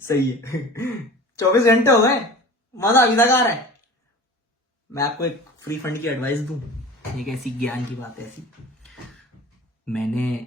सही है। 24 घंटे हो गए, मजा अभी तक आ रहा है। मैं आपको एक फ्री फंड की एडवाइस दूं, एक ऐसी ज्ञान की बात है ऐसी। मैंने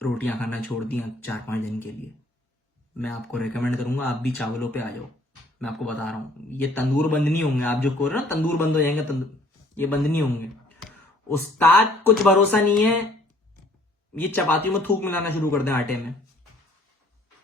रोटियां खाना छोड़ दी 4-5 दिन के लिए। मैं आपको रेकमेंड करूंगा आप भी चावलों पे आ जाओ। मैं आपको बता रहा हूँ, ये तंदूर बंद नहीं होंगे। आप जो कह रहे हो ना तंदूर बंद हो जाएंगे, ये बंद नहीं होंगे। उस्ताद कुछ भरोसा नहीं है, ये चपातियों में थूक मिलाना शुरू कर दें आटे में।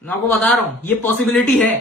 मैं आपको बता रहा हूं ये पॉसिबिलिटी है।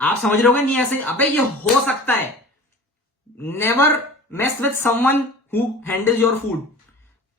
आप समझ रहे होगे नहीं ऐसे, अबे ये हो सकता है। Never mess with someone who handles your food.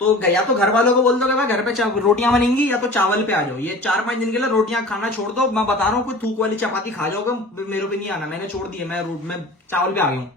तो या तो घर वालों को बोल दो कि भाई घर पे रोटियां बनेंगी, या तो चावल पे आ जाओ। ये 4-5 दिन के लिए रोटियां खाना छोड़ दो। मैं बता रहा हूं, कोई थूक वाली चपाती खा जाओगे, मेरे पे नहीं आना, मैंने छोड़ दी है। मैं चावल पे आ गया हूं,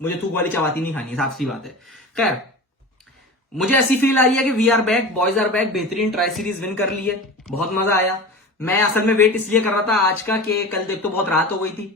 मुझे थूक वाली चपाती नहीं खानी, साफ सी बात है। खैर, मुझे ऐसी फील आ रही है कि we are back, boys are back. बेहतरीन ट्राई सीरीज विन कर ली है, बहुत मजा आया। मैं असल में वेट इसलिए कर रहा था आज का कि कल देख तो बहुत रात हो गई थी।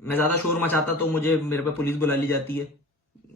मैं ज्यादा शोर मचाता तो मेरे पे पुलिस बुला ली जाती है,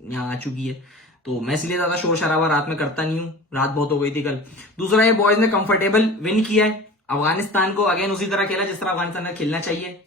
यहाँ आ चुकी है। तो मैं इसलिए ज्यादा शोर शराबा रात में करता नहीं हूँ, रात बहुत हो गई थी कल। दूसरा, ये बॉयज ने कंफर्टेबल विन किया है। अफगानिस्तान को अगेन उसी तरह खेला जिस तरह अफगानिस्तान ने खेलना चाहिए।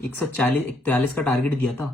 141 का टारगेट दिया था,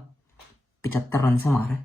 75 रन से मारा है।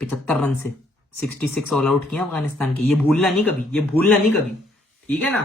75 रन से 66 ऑल आउट किया अफगानिस्तान के। ये भूलना नहीं कभी, ये भूलना नहीं कभी, ठीक है ना।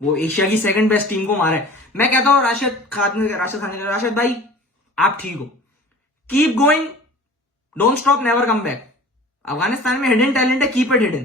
वो एशिया की सेकंड बेस्ट टीम को मारा है। मैं कहता हूँ राशिद भाई, आप ठीक हो, keep going, don't stop, never come back. Afghanistan में हिडन टैलेंट है, कीप इट हिडन।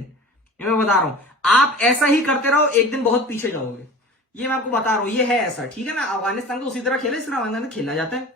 ये मैं बता रहा हूं, आप ऐसा ही करते रहो, एक दिन बहुत पीछे जाओगे। ये मैं आपको बता रहा हूं, ये है ऐसा, ठीक है ना। अफगानिस्तान को उसी तरह खेले इस तरह अफगानिस्तान खेला जाता है।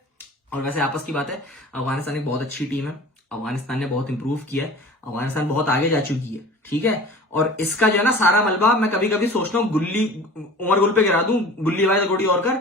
और वैसे आपस की बात है, अफगानिस्तान एक बहुत अच्छी टीम है, अफगानिस्तान ने बहुत इंप्रूव किया है, अफगानिस्तान बहुत आगे जा चुकी है, ठीक है। और इसका जो है ना सारा मलबा, मैं कभी कभी सोचता हूँ उमर गुल पे गिरा दूं, गुल्ली भाई गोड़ी और कर।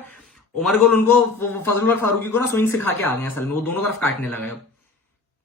उमर गुल उनको फजलुल फारूकी को ना स्विंग सिखा के आ गए असल में, वो दोनों तरफ काटने लगा अब।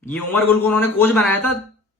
ये उमर गुल को उन्होंने कोच बनाया था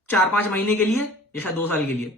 4-5 महीने के लिए, या शायद 2 साल के लिए।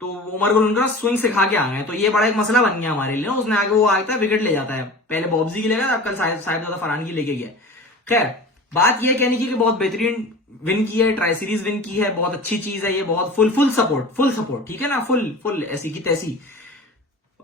तो उमर गुल उनका स्विंग सिखा के आ गए, तो ये बड़ा एक मसला बन गया हमारे लिए। उसने आगे वो आता है विकेट ले जाता है, पहले बॉब्जी की लेगा, अब कल साहिब फरहान की लेके गया। खैर, बात ये कहने की कि बहुत बेहतरीन विन की है, ट्राई सीरीज विन की है, बहुत अच्छी चीज है ये, बहुत फुल सपोर्ट, ठीक है ना, फुल ऐसी की तैसी।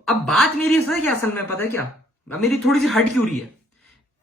अब बात मेरी है क्या, असल में पता है क्या, अब मेरी थोड़ी सी हट क्यों रही है।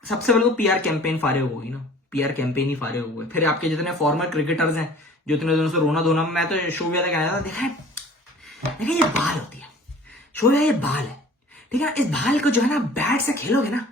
सबसे पहले तो पीआर कैंपेन फारिग हो गई ना, पीआर कैंपेन ही फारिग हो गए। फिर आपके जितने फॉर्मर क्रिकेटर्स हैं जो इतने दिनों से रोना धोना, मैं तो शोविया तक आया था, देखा ये बाल होती है शोविया, ये बाल है, ठीक है ना। इस बाल को जो है ना बैट से खेलोगे ना,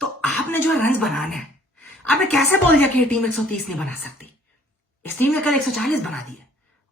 तो आपने जो रन बनाने हैं, आपने कैसे बोल दिया कि ये टीम 130 नहीं बना सकती। इस टीम ने कल 140 बना दिए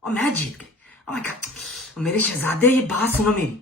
और मैच जीत गई। ओह माय गॉड, मेरे शहजादे ये बात सुनो मेरी,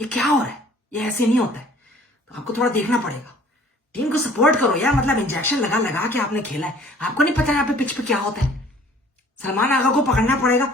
ये क्या हो रहा है, ये ऐसे नहीं होता है। तो आपको थोड़ा देखना पड़ेगा, टीम को सपोर्ट करो यार। मतलब इंजेक्शन लगा के आपने खेला है, आपको नहीं पता यहाँ पे पिच पे क्या होता है। सलमान आगा को पकड़ना पड़ेगा।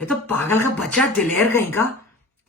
ये तो पागल का बच्चा दिलेर कहीं का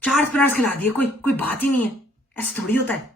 4 स्पिनर्स खिला दिए, कोई बात ही नहीं है, ऐसे थोड़ी होता है।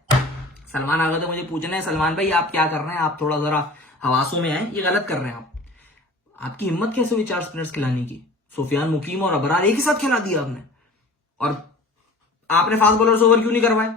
सलमान आगा तो मुझे पूछना है, सलमान भाई आप क्या कर रहे हैं, आप थोड़ा जरा हवासों में आए, ये गलत कर रहे हैं आप। आपकी हिम्मत कैसे हुई 4 स्पिनर्स खिलाने की। सुफियान, मुकीम और अबरार एक ही साथ खिला दिया आपने। और आपने फास्ट बॉलर्स ओवर क्यों नहीं करवाए,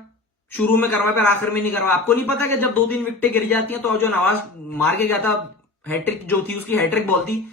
शुरू में करवाए पर आखिर में नहीं करवाया। आपको नहीं पता कि जब 2-3 विकेटें गिर जाती हैं, तो जो नवाज मार के गया था हैट्रिक जो थी, उसकी हैट्रिक बॉल थी,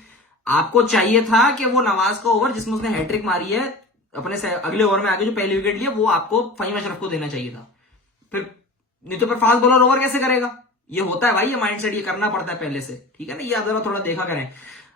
आपको चाहिए था कि वो नवाज का ओवर जिसमें उसने हैट्रिक मारी है अपने से अगले ओवर में आगे जो पहले विकेट लिया, वो आपको फहीम अशरफ को देना चाहिए था। फिर नहीं तो फिर फास्ट बॉलर ओवर कैसे करेगा। ये होता है भाई, ये माइंडसेट, ये करना पड़ता है पहले से, ठीक है ना। ये आप जरा थोड़ा देखा करें।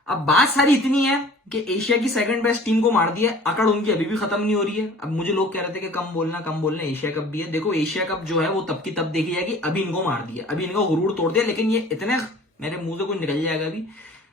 अब बात सारी इतनी है कि एशिया की सेकंड बेस्ट टीम को मार दिया, अकड़ उनकी अभी भी खत्म नहीं हो रही है। अब मुझे लोग कह रहे थे कि कम बोलना, एशिया कप भी है। देखो एशिया कप जो है वो तब की तब देखी जाएगी, अभी इनको मार दिया, अभी इनका गुरूर तोड़ दिया। लेकिन ये इतने, मेरे मुंह से कुछ निकल जाएगा अभी,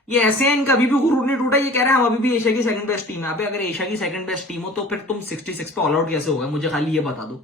ये ऐसे हैं, इनका अभी भी गुरूर नहीं टूटा। ये कह रहे हैं हम अभी भी एशिया की सेकंड बेस्ट टीम है। अभी अगर एशिया की सेकंड बेस्ट टीम हो तो फिर तुम 66 पे ऑल आउट कैसे होगा, मुझे खाली ये बता दो।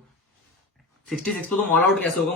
66 पे तुम ऑल आउट कैसे होगा,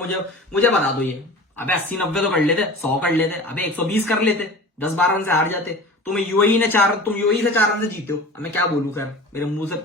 मुझे बता दो ये। अबे 80-90 तो कर लेते, 100 कर लेते, अबे 120 कर लेते, 10-12 रन से हार जाते। तुम यूएई से 4 रन से जीते हो, अब मैं क्या बोलूं, खैर मेरे मुंह से।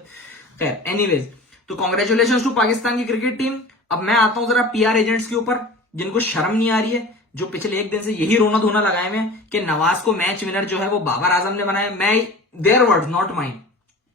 खैर एनीवेज, तो कांग्रेचुलेशंस टू पाकिस्तान की क्रिकेट टीम। अब मैं आता हूं जरा पीआर एजेंट्स के ऊपर, जिनको शर्म नहीं आ रही है, जो पिछले 1 दिन से यही रोना धोना लगाए हुए हैं कि नवाज को मैच विनर जो है वो बाबर आजम ने बनाया। मैं देयर वर्ड्स नॉट माइन,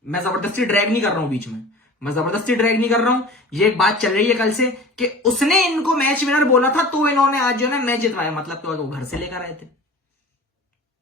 मैं जबरदस्ती ड्रैग नहीं कर रहा हूं बीच में, मैं जबरदस्ती ड्रैग नहीं कर रहा हूं। ये एक बात चल रही है कल से कि उसने इनको मैच विनर बोला था, तो इन्होंने आज जो है मैच जितवाया। मतलब तो वो घर से लेकर आए थे,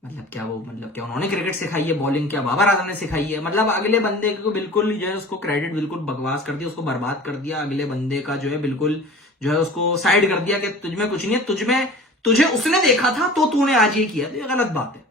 मतलब क्या वो, मतलब क्या उन्होंने क्रिकेट सिखाई है, बॉलिंग क्या बाबर आजम ने सिखाई है? मतलब अगले बंदे को बिल्कुल जो है उसको क्रेडिट बिल्कुल बकवास कर दिया, उसको बर्बाद कर दिया, अगले बंदे का जो है बिल्कुल जो है उसको साइड कर दिया कि तुझमें कुछ नहीं है, तुझमें तुझे उसने देखा था तो तूने आज ये किया। तो ये गलत बात है,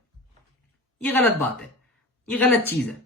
ये गलत बात है, ये गलत चीज है।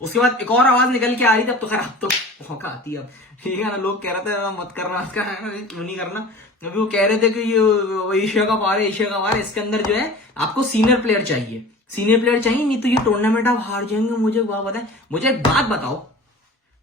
उसके बाद एक और आवाज निकल के आ रही थी, अब तो खैर अब तो मौका आती है अब, ठीक है ना। लोग कह रहे थे मत करना, उसका क्यों नहीं करना। अभी वो कह रहे थे कि ये एशिया कप आ रहा है, एशिया कप आ रहा है, इसके अंदर जो है आपको सीनियर प्लेयर चाहिए, सीनियर प्लेयर चाहिए, नहीं तो ये टूर्नामेंट आप हार जाएंगे। मुझे वह बताए, मुझे एक बात बताओ,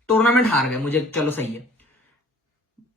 टूर्नामेंट हार गए, मुझे चलो सही है,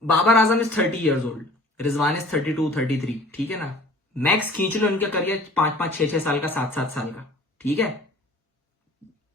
Babar Azam is 30 years old, Rizwan is 32-33, ठीक है ना। मैक्स खींच लो इनका करियर 5-5, 6-6 साल का, 7-7 साल का, ठीक है।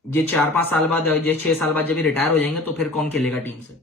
ये 4-5 साल बाद, ये 6 साल बाद जब रिटायर हो जाएंगे तो फिर कौन खेलेगा टीम से?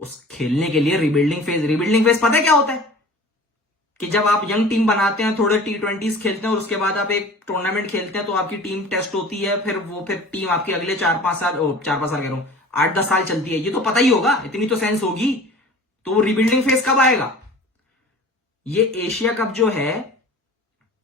उस खेलने के लिए रिबिल्डिंग फेज पता है क्या होता है? कि जब आप यंग टीम बनाते हैं, थोड़े T20s खेलते हैं और उसके बाद आप एक टूर्नामेंट खेलते हैं, तो आपकी टीम टेस्ट होती है, फिर टीम आपकी अगले 4-5 साल, 4-5 साल कह रहा हूं, 8-10 साल चलती है। ये तो पता ही होगा, इतनी तो सेंस होगी। तो वो रिबिल्डिंग फेज कब आएगा? ये एशिया कप जो है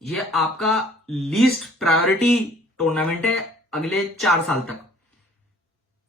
ये आपका लीस्ट प्रायोरिटी टूर्नामेंट है अगले 4 साल तक,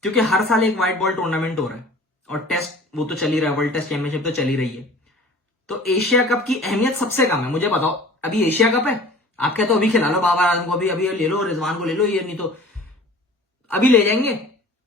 क्योंकि हर साल एक व्हाइट बॉल टूर्नामेंट हो रहा है और टेस्ट वो तो चल ही रहा है, वर्ल्ड टेस्ट चैंपियनशिप तो चल ही रही है। तो एशिया कप की अहमियत सबसे कम है। मुझे बताओ, अभी एशिया कप है, आप क्या तो अभी खिला लो बाबर आजम को, अभी अभी ले लो, रिजवान को ले लो, ये नहीं तो अभी ले जाएंगे।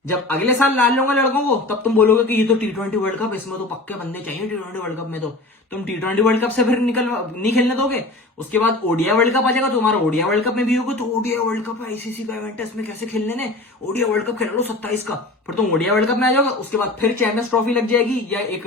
जब अगले साल ला लूंगा लड़कों को, तब तुम बोलोगे कि ये तो T20 वर्ल्ड कप, इसमें तो पक्के बंदे चाहिए T20 वर्ल्ड कप में। तो तुम T20 वर्ल्ड कप से फिर नहीं खेलने दोगे। उसके बाद ओडीआई वर्ल्ड कप आ जाएगा, तुम्हारा ओडीआई वर्ल्ड कप में भी होगा, तो ओडीआई वर्ल्ड कप है, आईसीसी का इवेंट है, इसमें कैसे खेलने ने, ओडीआई वर्ल्ड कप खेल लो 27 का, फिर तुम ओडीआई वर्ल्ड कप में आ जाओगे। उसके बाद फिर चैंपियंस ट्रॉफी लग जाएगी, या एक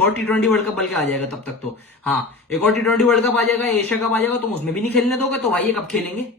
और T20 वर्ल्ड कप बल्कि आ जाएगा तब तक तो। हाँ, एक और T20 वर्ल्ड कप आ जाएगा, एशिया कप आ जाएगा, तुम उसमें भी नहीं खेलने दोगे। तो भाई ये कब खेलेंगे,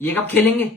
ये कब खेलेंगे?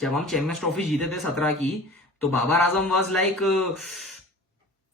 जब हम चैंपियंस ट्रॉफी जीते थे 17 की, तो बाबर आजम वॉज लाइक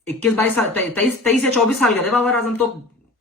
21-22 साल, 23 या 24 साल के थे बाबर आजम। तो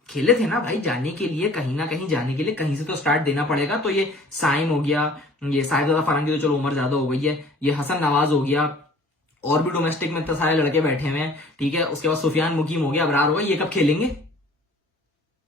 खेले थे ना भाई, जाने के लिए कहीं ना कहीं, जाने के लिए कहीं से तो स्टार्ट देना पड़ेगा। तो ये साइम हो गया, ये साहिबजादा फरहान की तो चलो उम्र ज्यादा हो गई है, ये हसन नवाज हो गया, और भी डोमेस्टिक में तो सारे लड़के बैठे हुए हैं, ठीक है। उसके बाद सुफियान मुकीम हो गया, अबरार हो गया। ये कब खेलेंगे?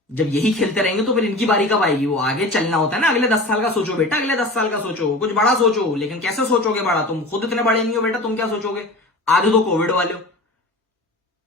जब यही खेलते रहेंगे तो फिर इनकी बारी कब आएगी? वो आगे चलना होता है ना, अगले 10 साल का सोचो बेटा, अगले 10 साल का सोचो, कुछ बड़ा सोचो। लेकिन कैसे सोचोगे बड़ा? तुम खुद इतने बड़े नहीं हो बेटा, तुम क्या सोचोगे? आधे तो कोविड वाले हो,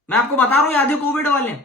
मैं आपको बता रहा हूं, आधे कोविड वाले हैं।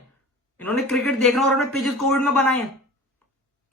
इन्होंने क्रिकेट देखना और अपने पेजेस कोविड में बनाए हैं,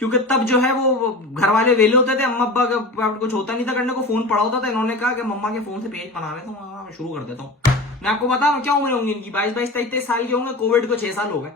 क्योंकि तब जो है वो घर वाले वेले होते थे, अम्मा अब्बा का कुछ होता नहीं था करने को, फोन पड़ा होता था। इन्होंने कहा कि मम्मा के फोन से पेज बना रहे तो मैं शुरू कर देता हूँ। मैं आपको बताऊं क्या उम्र होंगी इनकी, 22-22, 23 साल के होंगे। कोविड को 6 साल हो गए,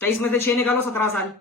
23 में से 6 निकालो, 17 साल,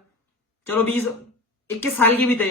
चलो 20-21 साल की भी थे,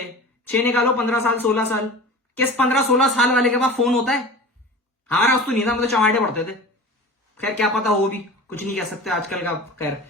6 निकालो, 15 साल, 16 साल। किस 15-16 साल वाले के पास फोन होता है? हमारा उस तो नहीं था, मतलब चमाटे पड़ते थे। खैर क्या पता हो भी, कुछ नहीं कह सकते आजकल का। खैर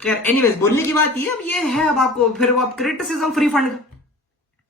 खैर एनीवेज, बोलने की बात ये अब ये है, अब आपको फिर वो आप क्रिटिसिज्म फ्री फंड का,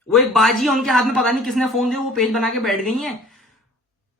वो एक बाजी है उनके हाथ में, पता नहीं किसने फोन दिया, वो पेज बना के बैठ गई हैं।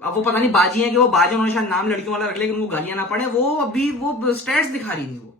अब वो पता नहीं बाजी है कि वो बाजी, उन्होंने शायद नाम लड़कियों वाला रख लिया कि उनको गालियां ना पड़े। वो अभी वो स्टैट्स दिखा रही थी वो,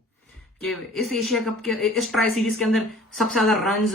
कि इस एशिया कप के, इस ट्राई सीरीज के अंदर सबसे ज्यादा रन्स,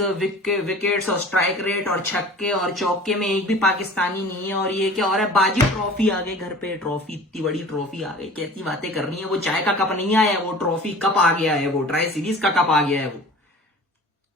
विकेट्स और स्ट्राइक रेट और छक्के और चौके में एक भी पाकिस्तानी नहीं है। और ये क्या हो रहा है? बाजी ट्रॉफी आ गई घर पे, ट्रॉफी, इतनी बड़ी ट्रॉफी आ गई, कैसी बातें कर रही है? वो चाय का कप नहीं आया, वो ट्रॉफी कप आ गया है, वो ट्राई सीरीज का कप आ गया है वो।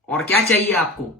और क्या चाहिए आपको?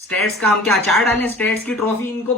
स्टेट्स का हम क्या अचार डालें? स्टेट्स की ट्रॉफी इनको,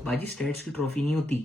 बाजी स्टेट्स की ट्रॉफी नहीं होती,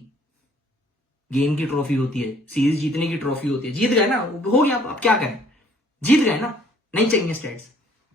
गेम की ट्रॉफी होती है, सीरीज जीतने की ट्रॉफी होती है। जीत गए ना, हो गया, अब क्या करें? जीत गए ना, नहीं चाहिए स्टेट्स।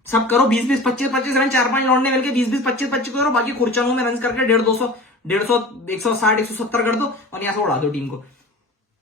सब करो 20-20, 25-25 रन, 4-5 लौटने मिलके 20-20, 25-25 करो, बाकी खुरचनों में रन करके 150, 160, 170 कर दो और यहां से उड़ा दो टीम को।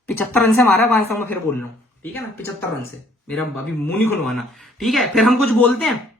75 रन से मारा पाकिस्तान में, फिर बोल रहा हूं, ठीक है ना, 75 रन से। मेरा अभी मुंह नहीं खुलवाना, ठीक है। फिर हम कुछ बोलते हैं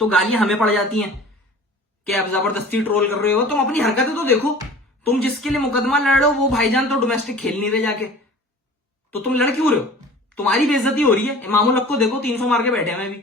तो गालियां हमें पड़ जाती हैं कि अब जबरदस्ती ट्रोल कर रहे हो। तुम अपनी हरकतें तो देखो, तुम जिसके लिए मुकदमा लड़ रहे हो वो भाईजान तो डोमेस्टिक खेल नहीं रहे जाके, तो तुम लड़ क्यों रहे हो? तुम्हारी बेइज्जती हो रही है। इमामुल हक को देखो, 300 मार के बैठे हैं भी,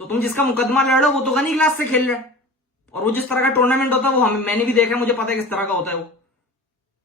तो तुम जिसका मुकदमा लड़ रहे हो वो तो गनी क्लास से खेल रहे हैं। और वो जिस तरह का टूर्नामेंट होता है वो मैंने भी देखा है, मुझे पता है किस तरह का होता है वो।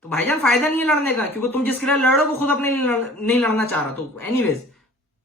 तो भाईजान फायदा नहीं है लड़ने का, क्योंकि तुम जिसके लिए लड़ रहे हो वो खुद अपने लिए नहीं लड़ना चाह रहा। तो एनीवेज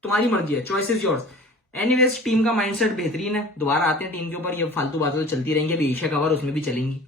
तुम्हारी मर्जी है, choice is yours. Anyways team का माइंडसेट बेहतरीन है। दोबारा आते हैं टीम के ऊपर, ये फालतू बातें तो चलती रहेंगी, अभी एशिया कवर उसमें भी चलेंगी।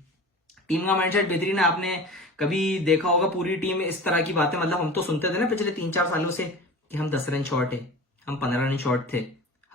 टीम का माइंडसेट बेहतरीन है। आपने कभी देखा होगा पूरी टीम इस तरह की बातें, मतलब हम तो सुनते थे ना पिछले 3-4 सालों से कि हम 10 रन शॉर्ट है, हम 15 रन शॉर्ट थे,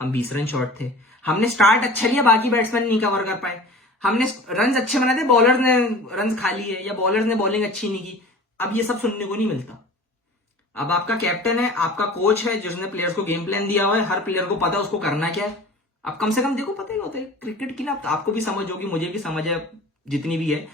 हम 20 रन शॉर्ट थे। हमने स्टार्ट अच्छा लिया, बाकी बैट्समैन नहीं कवर कर पाए। हमने रन अच्छे बनाए थे, बॉलर ने रन खा लिए या बॉलर ने बॉलिंग अच्छी नहीं की। अब ये सब सुनने को नहीं मिलता। अब आपका कैप्टन है, आपका कोच है जिसने प्लेयर्स को गेम प्लान दिया हुआ है, हर प्लेयर को पता है उसको करना क्या है। अब कम से कम देखो, पता ही होता है क्रिकेट की ना, आपको भी समझ होगी, मुझे भी समझ है, जितनी भी है।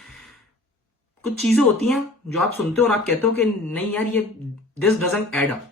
कुछ चीजें होती हैं जो आप सुनते हो और आप कहते हो कि नहीं यार, ये दिस डजंट एड अप।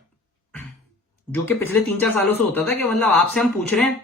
जो कि पिछले 3-4 सालों से होता था कि मतलब आपसे हम पूछ रहे हैं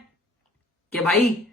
कि भाई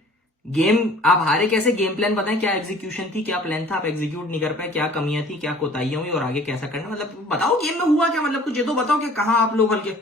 गेम आप हारे कैसे, गेम प्लान बताएं, क्या एग्जीक्यूशन थी, क्या प्लान था, आप एग्जीक्यूट नहीं कर पाए, क्या कमियां थी, क्या कोताहियां हुई और आगे कैसा करना, मतलब बताओ गेम में हुआ क्या, मतलब कुछ ये तो बताओ कि कहां आप लोग हल्के।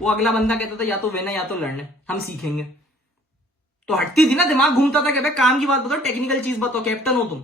वो अगला बंदा कहता था या तो विन है या तो लड़ने, हम सीखेंगे। तो हटती थी ना, दिमाग घूमता था कि भाई काम की बात बताओ, टेक्निकल चीज बताओ, कैप्टन हो तुम।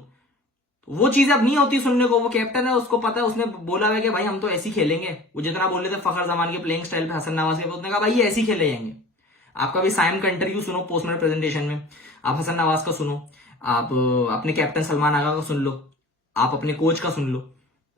तो वो चीज अब नहीं होती सुनने को। वो कैप्टन है, उसको पता है, उसने बोला है कि भाई हम तो ऐसे ही खेलेंगे। वो जितना बोल रहे थे फखर जमान के प्लेइंग स्टाइल पे हसन नवाज के, उसने कहा भाई ये ऐसे ही खेले जाएंगे। आपका भी साइम का इंटरव्यू सुनो पोस्ट मैच प्रेजेंटेशन में, आप हसन नवाज का सुनो, आप अपने कैप्टन सलमान आगा का सुन लो, आप अपने कोच का सुन लो।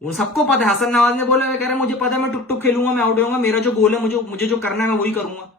उन सबको पता है, हसन नवाज ने बोला कह रहे मुझे पता है मैं टुक टुक खेलूंगा, मैं आउट होऊंगा, मेरा जो गोल है मुझे जो करना है मैं वही करूंगा।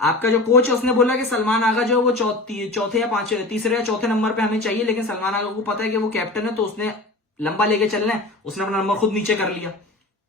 आपका जो कोच है उसने बोला कि सलमान आगा जो वो चौथे या तीसरे या चौथे नंबर पे हमें चाहिए, लेकिन सलमान आगा को पता है कि वो कैप्टन है तो उसने लंबा लेके चलना है। उसने अपना नंबर खुद नीचे कर लिया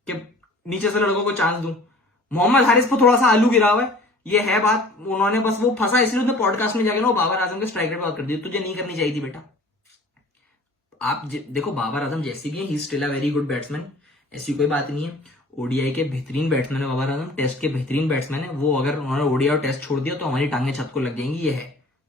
कि नीचे से लड़कों को चांस दूं। मोहम्मद हारिस पर थोड़ा सा आलू गिरा हुआ है, ये है बात। उन्होंने बस वो फंसा, इसलिए उसने पॉडकास्ट में जाके ना बाबर आजम के स्ट्राइक रेट बात कर दी। तुझे नहीं करनी चाहिए थी बेटा। आप देखो बाबर आजम जैसी भी है, he still a very good batsman, ऐसी कोई बात नहीं है। ओडीआई के बेहतरीन बैट्समैन है बाबर आजम, टेस्ट के बेहतरीन बैट्समैन है वो। अगर उन्होंने ओडीआई और टेस्ट छोड़ दिया तो हमारी टांगें छत को लग जाएंगी।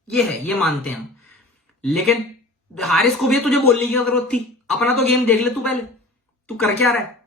ये मानते हैं हम। लेकिन हारिस को भी तुझे बोलने की जरूरत थी, अपना तो गेम देख ले तू पहले, तू कर क्या रहा है।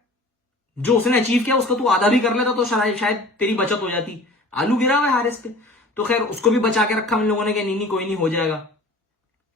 जो उसने अचीव किया उसका तू आधा भी कर लेता तो शायद तेरी बचत हो जाती। आलू गिरा हुआ है हारिस पे, तो खैर उसको भी बचा के रखा हम लोगों ने कि नहीं कोई नहीं हो जाएगा।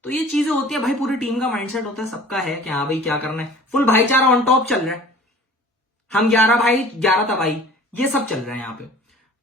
तो ये चीजें होती है भाई, पूरी टीम का माइंडसेट होता है, सबका है कि हाँ भाई क्या करना है। फुल भाईचारा ऑन टॉप चल रहा है, हम 11 भाई 11 तबाही, ये सब चल रहा है यहाँ पे।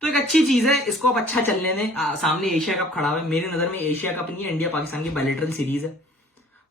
तो एक अच्छी चीज है, इसको अब अच्छा चलने दें। सामने एशिया कप खड़ा हुआ है, मेरी नजर में एशिया कप नहीं है, इंडिया पाकिस्तान की बायलैटरल सीरीज है।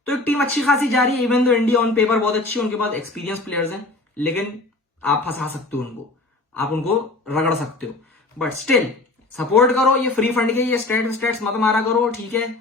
तो एक टीम अच्छी खासी जा रही है, even though India on paper बहुत अच्छी है, उनके पास एक्सपीरियंस प्लेयर्स हैं, लेकिन आप फंसा सकते हो उनको, आप उनको रगड़ सकते हो। बट स्टिल सपोर्ट करो, ये फ्री फंड के ये स्टेट्स मत मारा करो, ठीक है।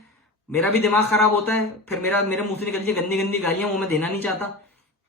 मेरा भी दिमाग खराब होता है, फिर मेरे मुंह से निकलती है गंदी गंदी गालियां, वो मैं देना नहीं चाहता।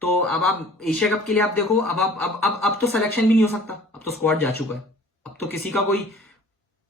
तो अब आप एशिया कप के लिए आप देखो, अब तो सिलेक्शन भी नहीं हो सकता, अब तो स्क्वाड जा चुका है। अब तो किसी का कोई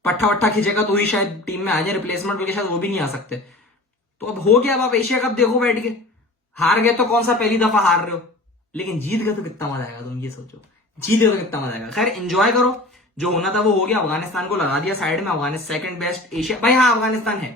पट्टा वट्टा खींचेगा तो ही शायद टीम में आ जाए, रिप्लेसमेंट के शायद वो भी नहीं आ सकते। तो अब हो गया, अब आप एशिया कप देखो बैठ के। हार गए तो कौन सा पहली दफा हार रहे हो, लेकिन जीत गए तो कितना मजा आएगा, तुम ये सोचो, जीत गए तो कितना मजा आएगा। खैर एंजॉय करो, जो होना था वो हो गया। अफगानिस्तान को लगा दिया साइड में, अफगानिस्तान सेकंड बेस्ट एशिया, भाई हाँ अफगानिस्तान है,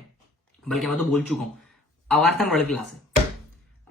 बल्कि मैं तो बोल चुका हूं अफगानिस्तान वर्ल्ड क्लास है,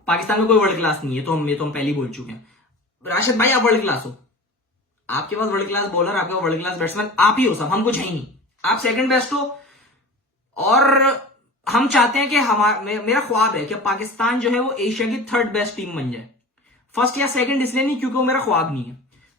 पाकिस्तान में कोई वर्ल्ड क्लास नहीं है, तो हम पहले ही बोल चुके हैं। राशिद भाई आप वर्ल्ड क्लास हो, आपके पास वर्ल्ड क्लास बॉलर, आपके पास वर्ल्ड क्लास बैट्समैन, आप ही हो सब, हम कुछ है ही नहीं। आप सेकंड बेस्ट हो, और हम चाहते हैं कि मेरा ख्वाब है कि पाकिस्तान जो है वो एशिया की थर्ड बेस्ट टीम बन जाए। फर्स्ट या सेकंड इसलिए नहीं क्योंकि वो मेरा ख्वाब नहीं है,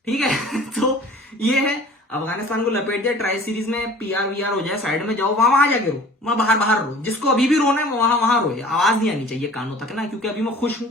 ठीक है। तो ये है, अफगानिस्तान को लपेट दिया, ट्राई सीरीज में पीआर वीआर हो जाए, साइड में जाओ, वहां जाके रो, वहां बाहर रो, जिसको अभी भी रोना है वहां रोए, आवाज नहीं आनी चाहिए कानों तक ना, क्योंकि अभी मैं खुश हूं,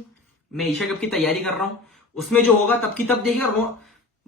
मैं एशिया कप की तैयारी कर रहा हूं, उसमें जो होगा तब की तब देखिए। और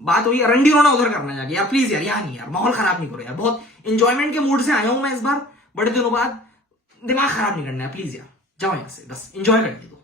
बात हुई रंडी रोना उधर करना जाके, यार प्लीज यार, यहाँ नहीं यार, माहौल खराब नहीं करो यार, बहुत इंजॉयमेंट के मूड से आया हूं मैं इस बार, बड़े दिनों बाद, दिमाग खराब नहीं करना है प्लीज यार, जाओ यहां से, बस इंजॉय कर दो।